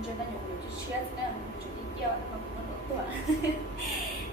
真的有就切子呢，就得掉，他们不能断。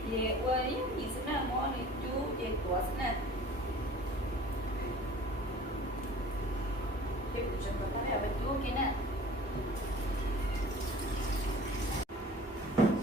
也我意思呢，我你就得多子呢。这个真的，他要不丢给呢。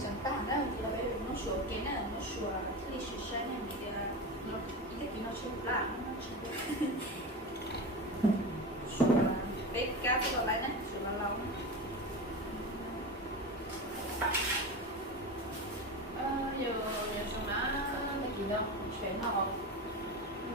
像大呢，我来弄小给呢，弄小了，这里是山呢，你的，你一个给nó吃不辣，nó吃不。bé cá cái vào đây này, sườn là lâu giờ xong nó cái gì đâu, chuyện nó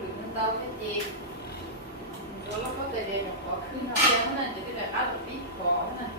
được nên tao cái gì rồi nó có thể để có khi nó thế này thì cái này áo được biết có này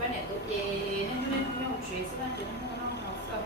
cái này tôi về nên không chuyện sẽ làm chuyện nó học sao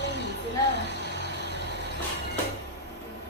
cái gì thế nào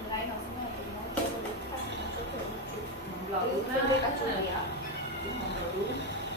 lấy nó xong rồi nó cho tôi phát nó cho tôi lỡ đúng á, các chuyện gì á cũng không lỡ đúng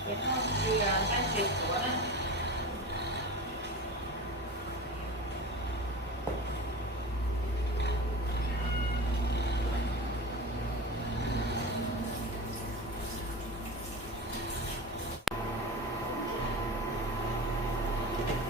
vậy không, thì cái chuyện của nó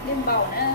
lên bầu nữa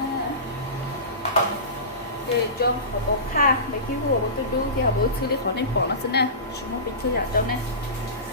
để cho họ có kha mấy cái vừa của tôi đu thì họ bố thứ đi khó nên bỏ nó xin nè chúng nó bị thư giãn đâu nè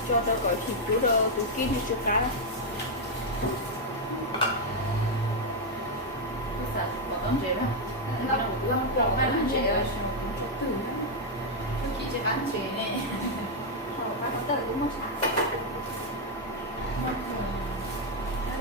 cho gọi thịt chú đồ tú kim thì cho cá bỏ tấm chế đó nó đủ lắm bỏ hai tấm chế rồi cho từ nó chỉ chế bán chế nè họ bán nó tới cũng mất sạch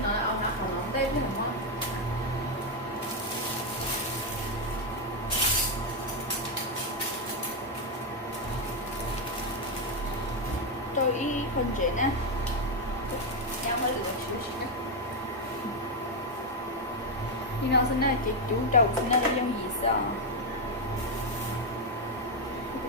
nó nói ông nó không nóng tay chứ đúng không tôi ý phân chuyện á em mới lựa xíu xíu nhưng nó xin là chị chú trầu xin là giống gì sao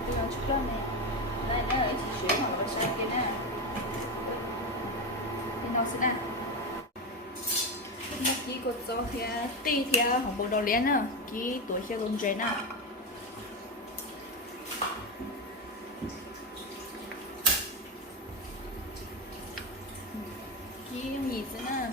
tôi nói chút lắm nè đây nó ở chị xíu mà nó sang kia nè nhưng nó xin là nó chỉ có cho thì tí thì không bộ đồ liền nữa chỉ tuổi khi luôn chuyện nào gì thế nè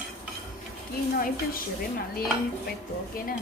như nói phải sửa với mà liên phải tổ cái nè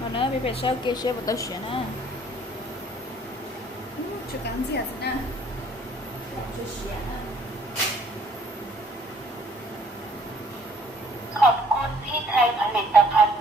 mà nó bị phải sao kia sửa vào tao sửa nè cho cắn gì à thế nè cho sửa nè ขอบคุณที่ไทยผลิตภัณฑ์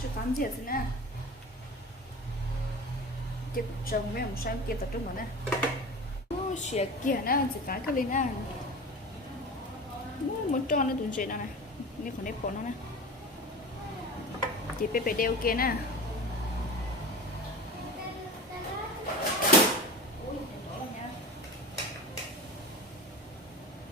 cho cắn gì à thế nè tiếp trồng với một sáng kia tập trung vào nè xẻ kia nè chỉ cái lên nè muốn tròn nó tụi chị nè này còn nếp bỏ nó nè chỉ phải đeo kia nè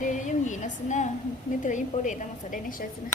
đây giống gì nó xin nè nên từ những bộ đề ta mà sẽ đây nó sẽ xin nè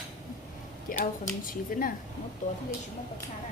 chị ao không chỉ thế nè một tổ thì chúng nó có khá nè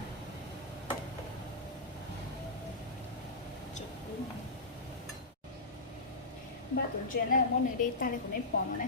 ba tuần trên là món này đây ta lại còn nếp bòn nè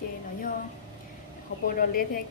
chị nói do họ bộ đồ lên thì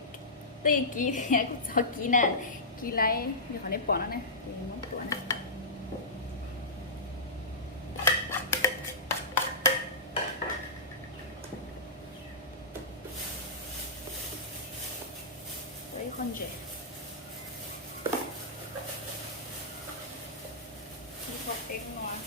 tì ký thì cũng cho ký nè ký lấy như họ nếp bòn nè thì món tổ này con rể đi học tiếng ngon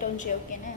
tròn treo kia nè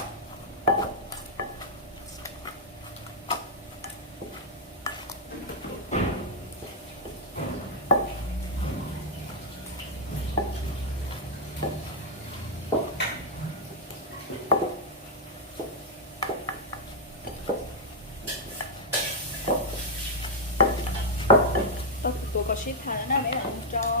Tôi có ship thà nó mấy bạn cho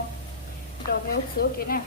cái ốc sữa kia nè,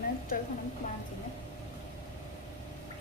nó chơi không nấm man gì nữa.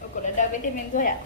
Tôi có đã đau vitamin thôi à.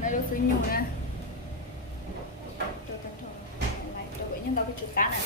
Nó đâu xứ nhiều nè. Cho bệnh nhân tao cái chữ cá này.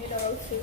Như đâu đấu xứ.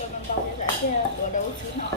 Cho mình tao sẽ giải cái của đấu xứ nọ.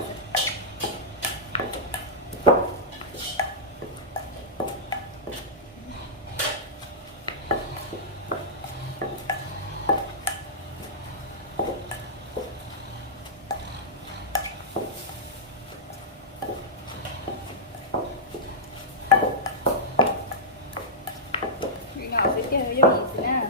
Cái hơi giống gì nè.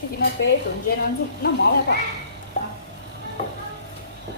Khi nó bé tụi trên nó mỏ ra quả.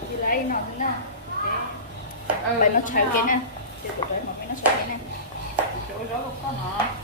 Thì lấy nó thế nào. Vậy nó chảy cái nè. Thì tụi bé một cái nó chảy cái nè. Chỗ đó có nó.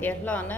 Tiệt lon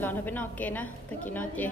nó bên nó kia nè, ta kia nó chị.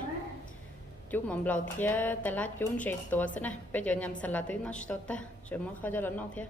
Chú mầm lầu thia ta lá chú rệt tua thế này bây giờ nhầm salad tứ nó tốt ta rồi mới khó cho nó thia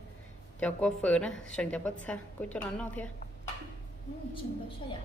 cho qua phở nè sừng cho bớt xa cứ cho nó thia sừng bớt xa vậy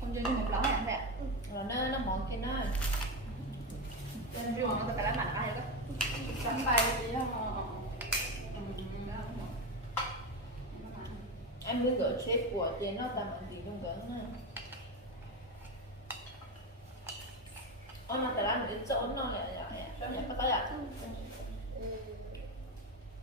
không cho như một lóng này vậy rồi nó món kia nó trên riêng nó ta lấy mặn bay rồi đó bánh bay gì đó em cứ gửi chef của trên nó tầm gì trong gửi nữa. Nó tại làm cái chỗ nó lại sao nhỉ có à?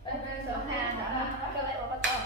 Đây số hàng đó cái lấy vào to.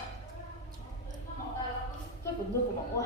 Cái cũng đưa của bọn quá.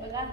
Mình ăn.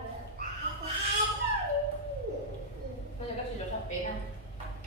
Bây giờ cái gì rồi sắp bé nè.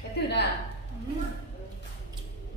Cái thứ nè.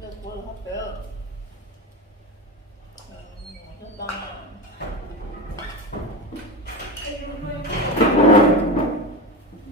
Được của hấp được. Rất to.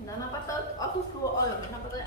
Nó bắt tới có thuốc chua ơi nó có tới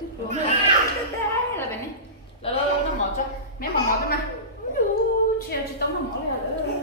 thuốc chua là vậy nè nó mỏ cho mấy mà mỏ cái mà chiều chị tông nó mỏ là cái gì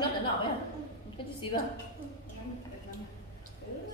nó đến nào vậy cái gì vậy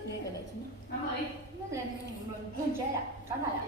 đây cái này chứ nó ơi nó lên lên trái ạ có này ạ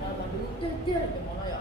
nó đứa chết là cái món này ạ.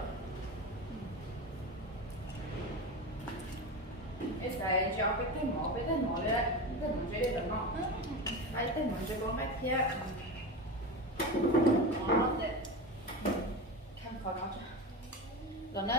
Sai cho cái mỏ lên cái mỏ chơi được nó cái mỏ chơi có mấy kia nó để tham khảo nó rồi nó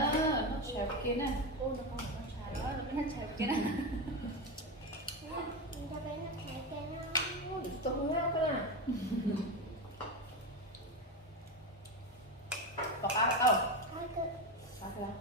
chèo kia nè cô nó không nó chèo đó nó chèo kia nè tôi không biết cái này có cá không? Cá không?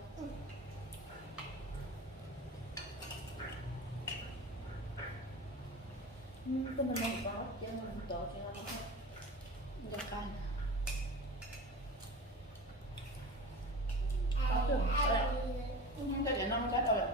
Cái mình không có chứ mình tổ chứ không được canh có được không cái này nó không cá đâu rồi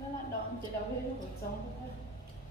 nó là đòn chỉ đâu biết cuộc sống thôi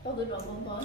tôi cứ đòn không thôi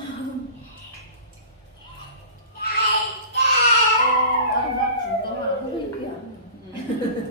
nó chỉ có mà không biết kia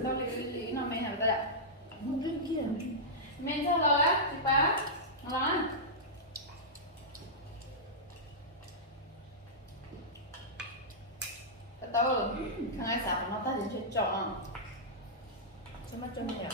đâu là cái gì nó mày làm ta ạ không biết kia mẹ sao rồi á chị ba nó nói từ từ Sama cumnya.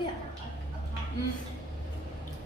Iya.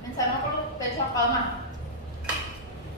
Men sen har du besok mà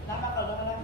đó bắt đầu đó đó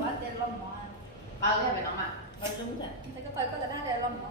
Quá tên lông mà. cái này nó mà Đúng rồi. Thấy có tay có là đá đè lông mà.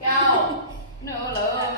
cao nữa lửa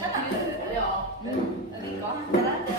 Sách à? được Đi có cái đá đè.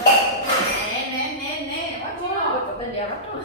nè bắt chứ Có bên đè bắt rồi.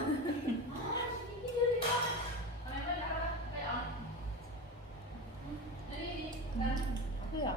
Thấy à?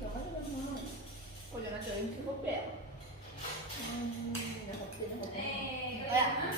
Rồi có cái bên thôi. Cô giờ nó chơi cái bút đẹp. Nó học gì nó học. Đây à?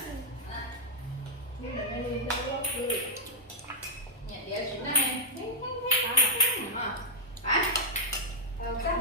Nhưng mà nó đi cái bút đi. nhẹ đĩa chuyện này Đâu chắc.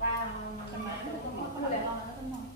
Và cái máy nó không có đẹp ngon nó không ngon.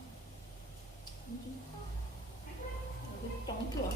Trống chưa?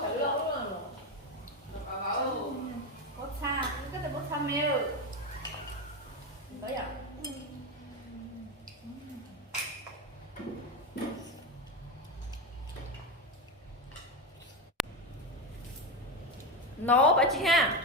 Phải lâu rồi. Bốt xa, cái này bốt xa mèo. Đấy à? Nấu bà chị ha.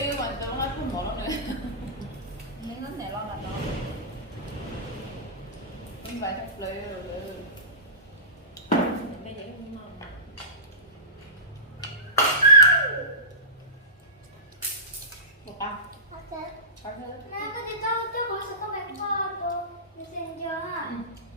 đưa mà tao nói không bỏ nó nữa Miếng nó này lo là nó. không phải thật lệ rồi Bây giờ cũng ngon. một tao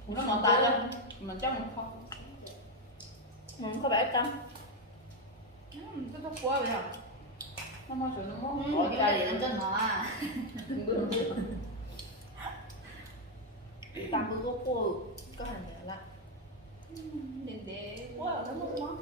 nó mòn tay lên mình chắc mình không Có 700. cái thuốc quá bây giờ nó mòn sữa nó mòn Bỏ ra để lên trên nó à. Tạm bữa có cô có hành nhẹ lắm. Để quá là nó món.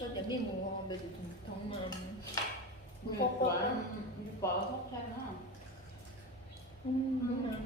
Có chẳng biết mùa bây giờ không một quả bỏ thuốc thêm nữa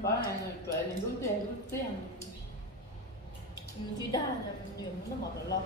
bỏ này người tuệ này đuối tiền chỉ đa là nhiều nó mọt rồi lâu.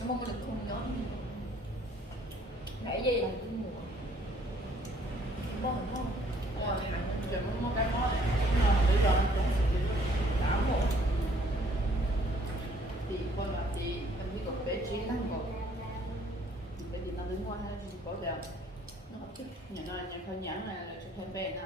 Nó mong được không nhỏ. 7 giây là cũng mùa. Món hình ngon. giờ nó món cái món này mà bây giờ nó cũng sẽ cả một thì con là thì em biết có bé trí năng một bé thì nó đứng qua hay có đẹp Nó hợp thích. nhà nó nhà khơi nhãn này là sẽ thêm bé nè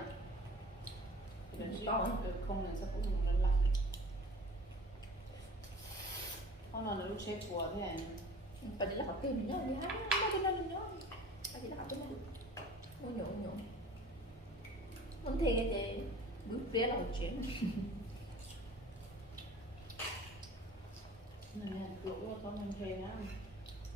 thì đến đó không nên sắp cũng lên lắm con là nữ chef của thế này Bà chỉ là học kim nhớ đi hát nó cái lên nhớ. Bà chỉ là học cái này. Nhổ nhổ. Muốn thiệt cái gì? Bước phía là một chuyện. này cửa con mình thuê á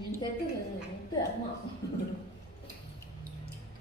Nhìn thấy tức là tức là không ạ.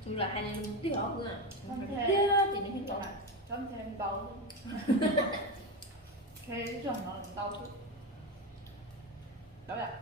Chứ là hai anh tí họ nữa. Không Thế thể. thì nó hiện lại. con thêm đau thuê chồng nó đau chứ đó ạ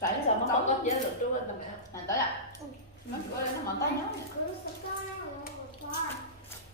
Phải giờ nó không có chế được chú ơi bà mẹ. này tới ạ nó cửa đây nó ngón tay nhá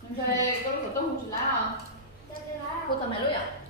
mình thuê có lúc của tôi không chỉ lá Cô tao mày lúc ạ?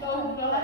tôi không cho lại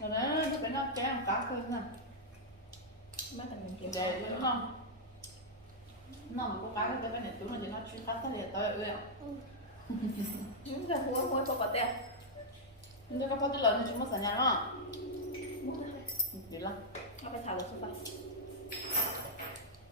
rồi đấy cái nó cái ăn cá hơn nè Má thằng mình chịu để đúng không nó mà có cái này chúng là chỉ nó chuyên cắt tới liền tới ơi ạ Đúng rồi, hối có quả tè. 근데 các phát lớn thì chúng nó sẽ nhà đúng không biết lắm Nó phải thảo được số 3.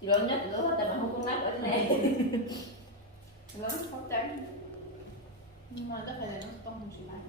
Chỉ lớn nhất nữa tại mà không có nát ở đây này. lớn khó tránh nhưng mà rất phải là nó không chỉ này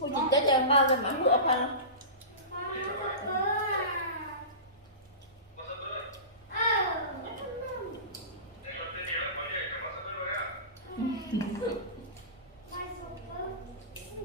Cô chỉ tới cho ba cái mắm bữa phải không?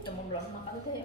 Tụi mình lộn mặt ở thế.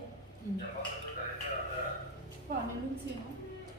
vào nên lưng xìu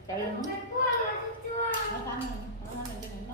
Cái lên nó tan rồi nó cho nên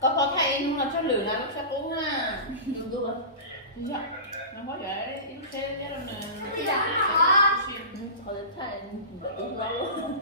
nó có thay nhưng mà cho lửa là nó sẽ cũng à Đúng rồi. dạ nó có vẻ ít xe cái lần này Thôi thế này đỡ lâu luôn.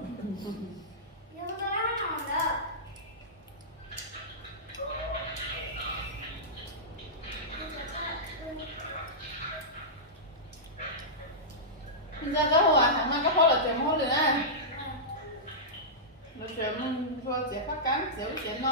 说姐发干姐不嫌呢，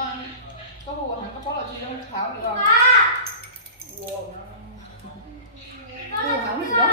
告诉我还个包了这种条对吧？我không có gì đó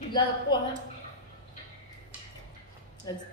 gì đây là qua hết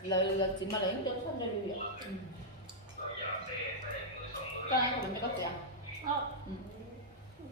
là chị mà lấy cho nó ra điều gì cái này của mình có tiền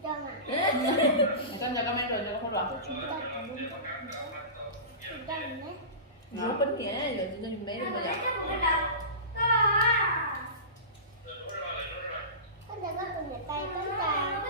cho mà người ta nhà cái rồi cho không được chúng ta phải luôn chúng ta mình đấy nó bánh nhẹ rồi chị nên mấy đứa mà vậy con giờ con dùng tay con trà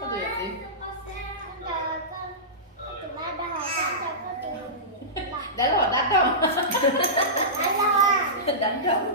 có gì vậy chị con trà con từ ba đào con trà con từ đấy là đắt không ba đào đánh trống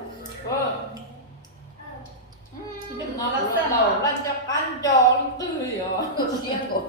nhưng nó là đầu lên cho ăn cho tươi rồi nó xiên cổ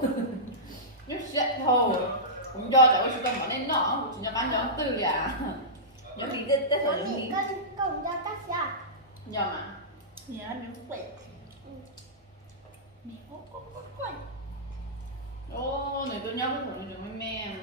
nó sẽ thôi cũng cho cháu cái tâm nên nó chỉ cho ăn cho tươi à nó đi tới con thời gì điểm con cho tắt ra nhầm à nhà anh nó quẹt mẹ quẹt ô này tôi nhớ cái thằng này dùng mẹ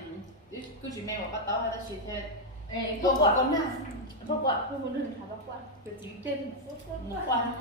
cứ chỉ mẹ bảo bắt tao hay ta chỉ theo ê không không con nào không qua không có đừng thả bác qua cái chỉ tên nó quan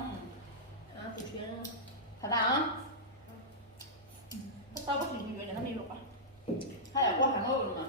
à từ chuyện thật nào bắt tao có chuyện gì vậy nó đi được à hay là qua hàng luôn mà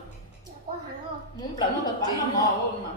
có hẳn không muốn lỡ lỡ nó nó thật thật bán nó chuyện mò luôn mà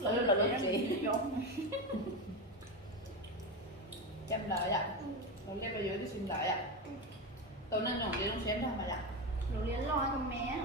lỡ là nó chuyện xem đợi ạ rồi lên bây giờ tôi xin đợi ạ tôi đang nhỏng đi trong xem ra mà ạ rồi liền lo cho mẹ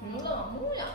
muốn là muốn nhở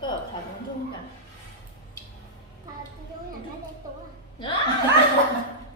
có ở thả xuống chung cả tôi giống nhà cái đây tôi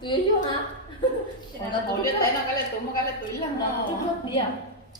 tùy vô hả người ta tụi biết thấy nó cái này tụi một cái này tụi là mò rất đi à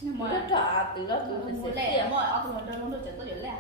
mà rất trả từ đó tụi muốn mình sẽ lẻ lẻ mọi ở tụi mình đâu được tới lẻ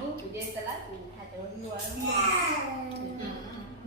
muốn tụi dây ta lái tụi hai chỗ đi qua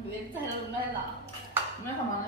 tụi em thấy luôn đây là nó không mà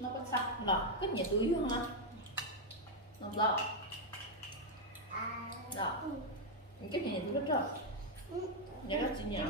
nó có sắc đó cái nhà túi vô hả nó đó đó cái nhà túi rất rồi nhà đó chị nhà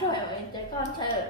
trời ơi em trẻ con chơi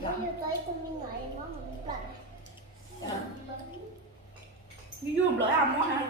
Nếu như tới con mình nói em món một lần như vô lỡ ăn quá ha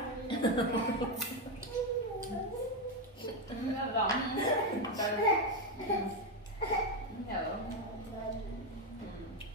nó rộng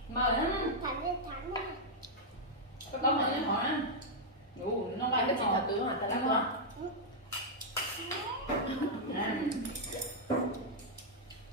mờ lắm Thẳng lên thẳng nha có tấm này hỏi ngủ nó bay cái cái chị mò thật tướng hả ta lắm quá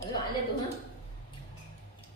thử lại lên tụi hả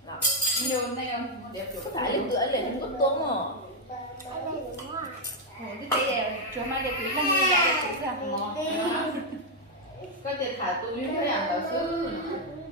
đó nhiều này không đẹp có phải lên tụi ấy lên không có tốn mà Ở đây đúng không ạ? cái tay đẹp chỗ mai đẹp quý là như là cái giặc mò có thể thả túi như thế nào giáo sư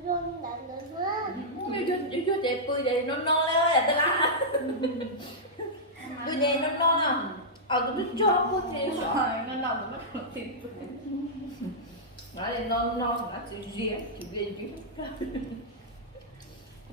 Run đạn được hết chú đẹp cười vậy nó no đấy ơi ta lá cười vậy nó no à tụi nó cho có thể rồi nó nằm nó mất thịt nói lên non non nó chỉ riêng chỉ riêng chứ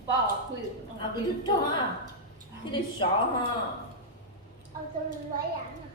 bỏ cười tụi nó cho à thì để sợ ha Ở tôi lấy ảnh à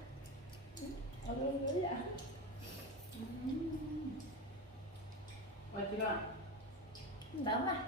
rồi chị bạn đỡ mà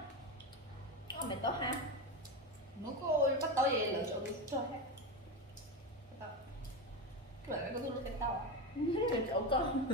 mày tốt ha nó có bắt tối vậy là chỗ cho hết các bạn có cái cái tao à chỗ con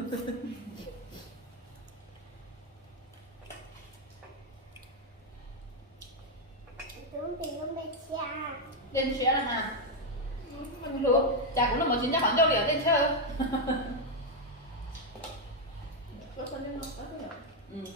Tưởng tiền con đây xa lên xe là mà không được chả cũng là một chuyến chắc bản đâu để lên chơi có con lên không có cái nào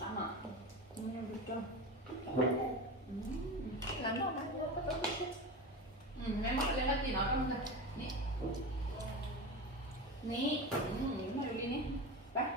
ăn mà không em được cho làm nó có tốt chứ mấy mắt lên nó chỉ nói con này nè nè mà đi nè bác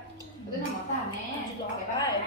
cái thằng nó tao nè chỉ có cái bài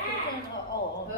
ồ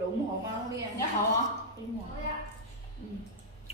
đủ hồn ngon đi nhớ họ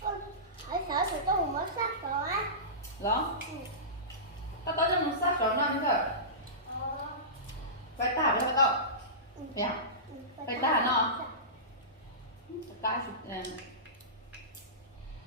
Con hỏi sở thì có một món sắc rồi á đó tao tới cho một sát rồi nó ăn thôi phải tả với tao phải không phải tả nó cái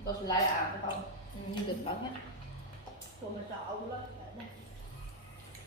tôi sẽ lấy à phải không như được bắn á rồi mà sợ ông đó đây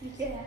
đi xe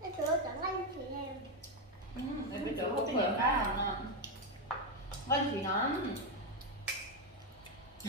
Cái tụi chẳng anh chị em để bây giờ không phải cái nào nè Ăn chỉ lắm.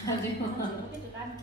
Ăn gì mà. Không biết được ăn.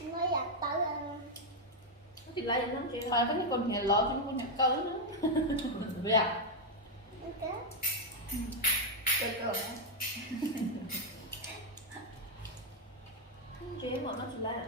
Nó giặt tới Nó thịt lây lắm chị. Phải có những con hề lớn chứ nó có nhạc cỡ nữa. Vậy à? ok. Chơi cờ đó. Chị em bọn nó thịt lây à?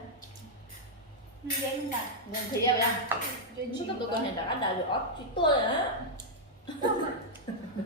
Dễ không là nên thì đâu nha. Chị tôi còn hiện đã đại được ốc chị tôi rồi á.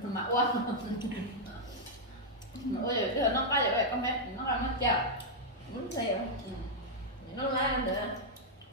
Mà quá. Mà ôi giời, cái nó cái vậy con mẹ nó làm mất chào. Muốn theo. Nó lái ăn được.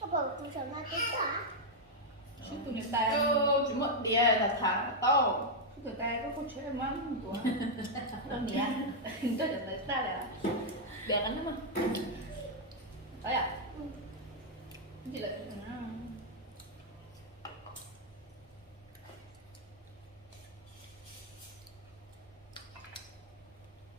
Có bầu cũng sợ ma túy cả. Chứ tôi người ta. Chỉ một đĩa là thả to. Người ta có cô chế mắm của đâu nhỉ? Tôi được tới ta là đẹp lắm mà. Đấy à? Chị lại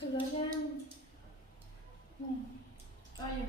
cái đó nha. Ai vậy?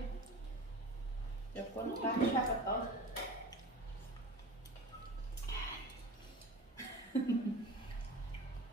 Được cuốn cá sao cả to.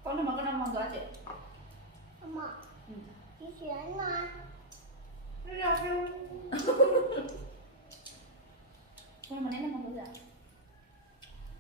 Con nó mà có 5 con rồi chị. Mà chị chuyển mà. Nó ra kêu. Con mà nãy 5 con rồi.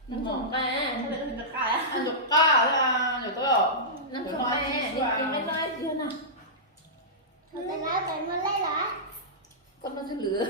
Nó Nó ngon. không mà, sao lại nó được cay á? Ăn được cá là được tôi rồi. Nó không mà, chị mới nói gì nào? Rồi tay nói vậy mà lấy lại. Con nó cứ lửa.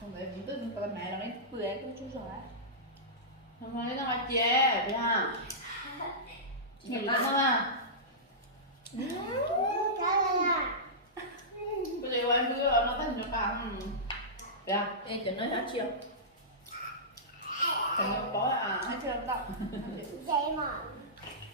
Không phải những cái con mẹ nào đấy. Vừa ấy con chú rồi á. Không phải nó là chè, vậy ha. Chị lắm mà. Trả lời à. Bây giờ em cứ nó thành được cả. Vậy à? Em chỉ nói hả chiều. Thành được có à? Hả chiều tao. Vậy mà.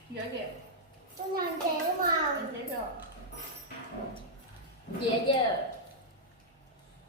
Dễ kìa. Tôi nhận chị mà. Em thấy rồi. Dễ chưa?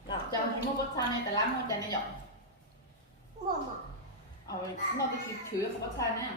Đó. Chào chị mua bát than này, tại lắm không chả này dọn. Mua mà. Nó cái chữ của bát than nè.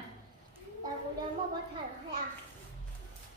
Tao cũng đem mua bát thằng hay à.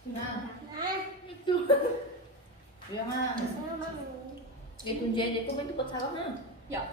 Nè, Này. được ha. Sao mà mình. Đi cùng dễ thì cũng biết có sao ha. Dạ.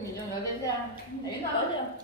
Nhìn cho nó dễ ra. Đấy Có thôi. chưa?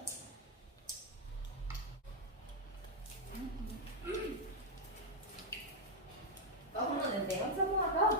Có không là đéo sống hoa đâu.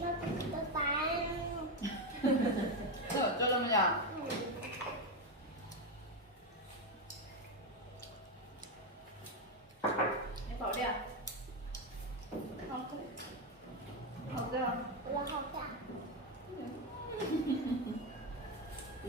Nó tự tan. Rồi, cho nó giờ. Em bỏ đi à? Không có. Không có. Là học cả.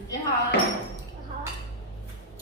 Chị ho này. Hả?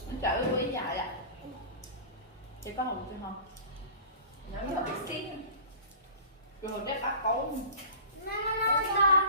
Nó chở cái quỷ dài à. Chị có hồng chưa không? Nó mới học xin. Rồi hồi đấy bắt cấu. Nó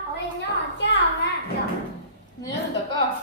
ôi nó chào nè. Nhớ là được không?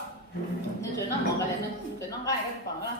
Nhưng chuyện nó một cái này, chuyện nó gai cái phần đó.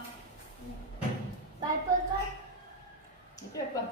Bài bơi coi. Nó chết rồi.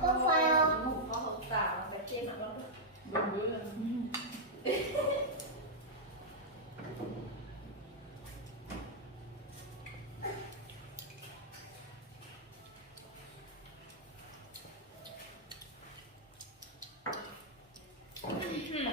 Có phải không? Không có hậu tả phải trên mặt con. Bữa bữa lên.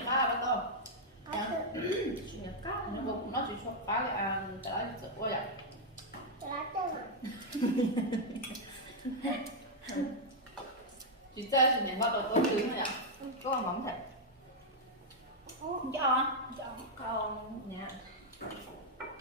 Khá là bắt đầu. Chủ nhật cá. Nó chỉ cho phá cái ăn trả lại sự quá vậy. Lá chân à? Chị chơi sự nhận bắt đầu tối thứ thôi ạ. Có con mỏng thật. Cho ăn. Cho con nhà.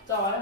Trời ơi,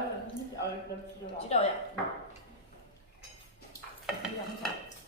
trời Chỉ đòi ạ.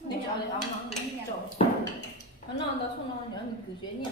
Nếu cho thì ông nó cũng trộn. Nó đâu không nó nhỏ mình cứ dễ nhiều.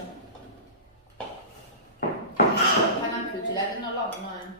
Hai năm thử chỉ lại nó lỏng mà.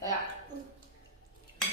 Đấy ạ.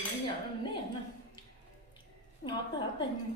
Dễ nhỏ nó nè nè. Nó tao tình.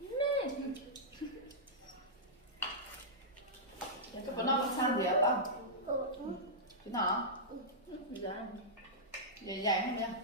Nè. Cái phần nó có sang gì ạ không? Ừ. Chứ nào? Dạ. Dày dày không nha?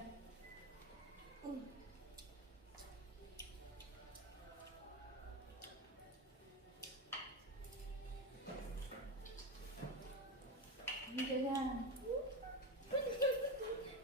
Chơi ra.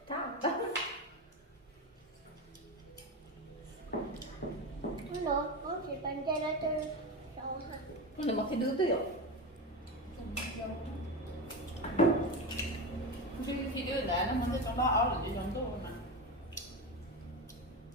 Thảo tao. Nó chỉ bàn chơi ra chơi. 근데 막 cái đứa tiểu khi đứa đã nó sẽ trong đó áo là chỉ trong chỗ mà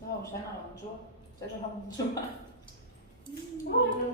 sao sáng nào làm chỗ sẽ cho không chỗ mà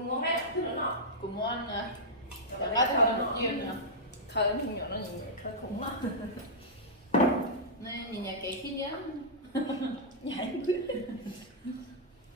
ngon hết thứ nữa nọ cũng muốn nữa chẳng có thứ nữa nhiều nữa khơi nó nhỏ nó nhẹ khơi khủng lắm nên nhìn nhà kỹ khí nhá nhảy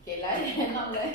kỹ lấy không lấy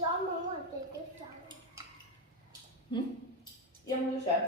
Nó muốn một cái sống. em như sao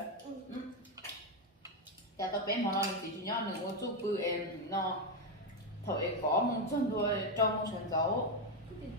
nhà tao bé mà nó chỉ nhớ mình muốn giúp bự em nó thời có mong chân thôi trong mong chân giấu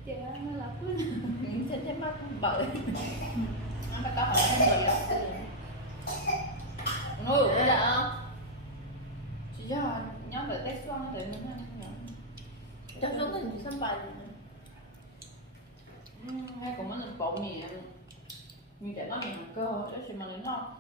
nó là quên trên cái mắt bởi nó đã có hỏi không rồi đó nói rồi là chỉ cho nhớ về tết xuân để mình trong số mình chỉ xăm bài hay còn mình bộ mì mình để nó mì hàng cơ để xem mà nó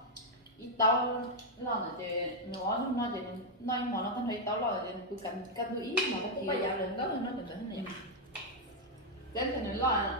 ít tao lo là thì nó không thì nói mà nó không thấy tao lo thì cứ cần cần cứ ý mà có cũng bây giờ lần đó nó được thế này đến thì nó lo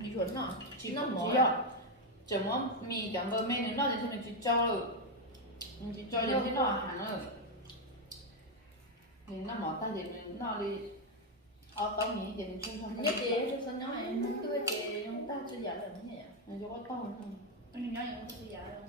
đi chuẩn nọ chỉ nó chỉ à chỉ muốn mì chẳng bơ men nó thì mình chỉ cho rồi mình chỉ cho đến cái nó hàng rồi thì nó mở tay thì mình nó đi tao nghĩ thì mình không nhất thì trong sân nói em cứ cái kì chúng ta chưa giả lần như vậy mình cho có tao không anh nói chúng ta chưa giả lần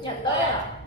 nhận tới à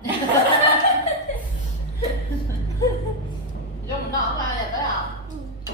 do mình nó ở ngoài là tới à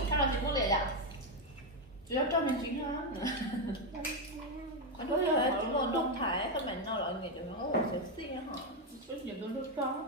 chắc là chỉ muốn lệ à chỉ cho mình chính ha anh nói là chúng tôi đông thái các bạn nào là người chúng nó sẽ xinh hả số nhiều tôi lúc cho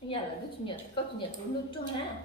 bây giờ là cái chủ nhật có chủ nhật cũng nước cho ha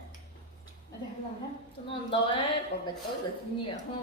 ở đây làm đó cho nó tối còn phải tối là chủ nhật ha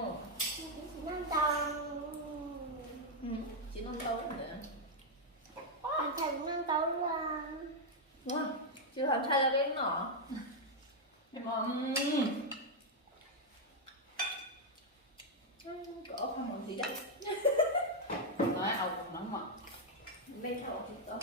Nó to. chỉ non tối nữa Anh thành nó to là. đúng không chưa làm sao ra đến nọ nhưng mà có không còn gì đấy nói ầu cũng nóng mà bên sau thì có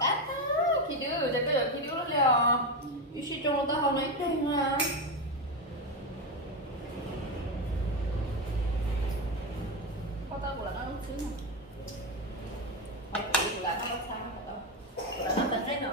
tá khi đứa rồi cái giờ khi đứa nó leo you see trong tao không lấy tiền à có tao của là nó xíu mà không chịu là nó có sao mà đâu là nó cần cái nọ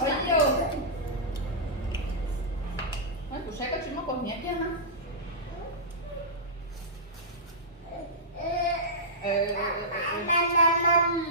ôi vô mấy cuộc sẽ có chim mất còn nhẹ chứ ha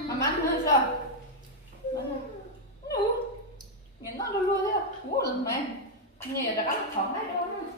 mà ăn hơn sao nhìn nó luôn luôn thế ủa lần mẹ nghe là cái thỏng đấy luôn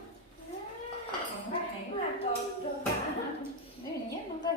nếu mình nhét nó cây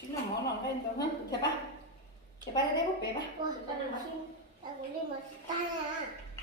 chính là món lòng cây rồi ha kẹp ba đây bút bẹp ba Ủa, tao cũng đi một ta à.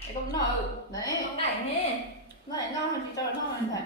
để con nó đấy con này nè nó lại nó chỉ cho nó anh thầy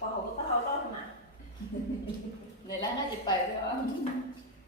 có hổ có hổ đó mà này là nó dịp bày thôi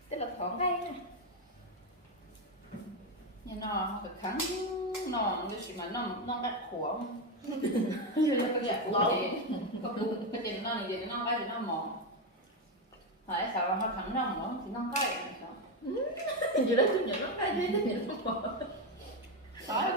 tức là thỏng cây nè nhưng nó được kháng nó như chỉ mà nó gắt khổ như là cái dạng của cái tiền nó này tiền nó cái thì nó mỏng hỏi sao nó thẳng nó mỏng thì nó cái thì đó tôi nhận nó cây thế tôi nhận nó bỏ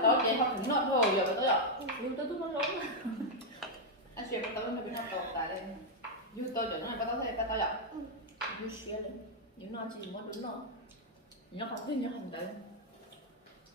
đó vậy không thẳng nó thôi giờ tới rồi tôi nó lớn anh xem tôi nó bị nó tồn tại đây như tôi cho nó này bắt thấy bắt tao vậy tôi share đấy những nó chỉ muốn đúng nó nó không biết nó hành đấy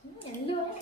nhận luôn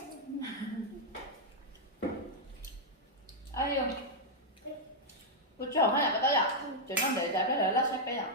ai tôi cho hay là bắt tao vậy cho nó để ra cái là lát sách cái à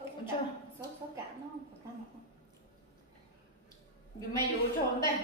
tôi cho số cả nó phải ăn dù mày dù cho đây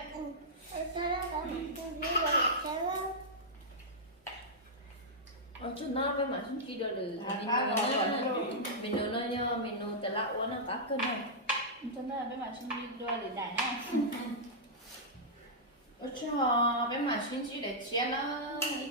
ở chỗ nó với mà chúng kia được mình nó nhớ mình nóจะละอ้วนนะก็này cho nên là bên mà xin đi đôi để đẩy nha ôi cho bên mà xin chỉ để chia nó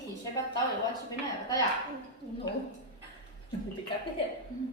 thì sẽ bắt tao để qua xin bên này bắt tao à thì các cái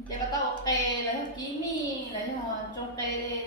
để bắt tao ok là theo chí mi là theo cho cây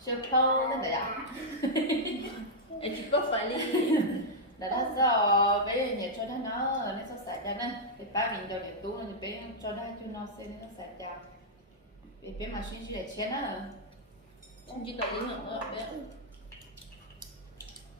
siêu thâu thế này à em chỉ có phải đi đã giờ bé nhà cho nó nên sao sạch ra nên thì ba mình cho để tú nên bé cho nó xem nó sạch ra bé mà xin chỉ để chia nó Cinta dia nggak ya.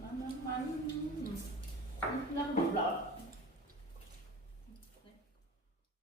Mana mana. Nó bự lọt.